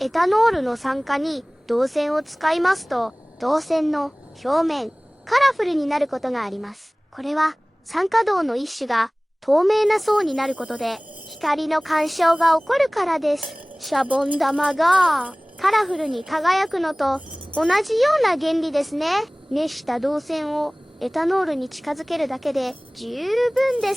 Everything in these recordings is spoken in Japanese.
エタノールの酸化に銅線を使いますと、銅線の表面、カラフルになることがあります。これは酸化銅の一種が透明な層になることで、光の干渉が起こるからです。シャボン玉がカラフルに輝くのと同じような原理ですね。熱した銅線をエタノールに近づけるだけで十分で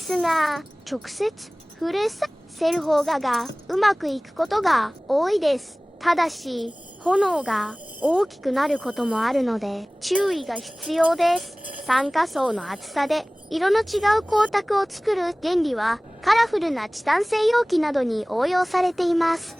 すが、直接触れさせる方がうまくいくことが多いです。ただし、炎が大きくなることもあるので注意が必要です。酸化層の厚さで色の違う光沢を作る原理はカラフルなチタン製容器などに応用されています。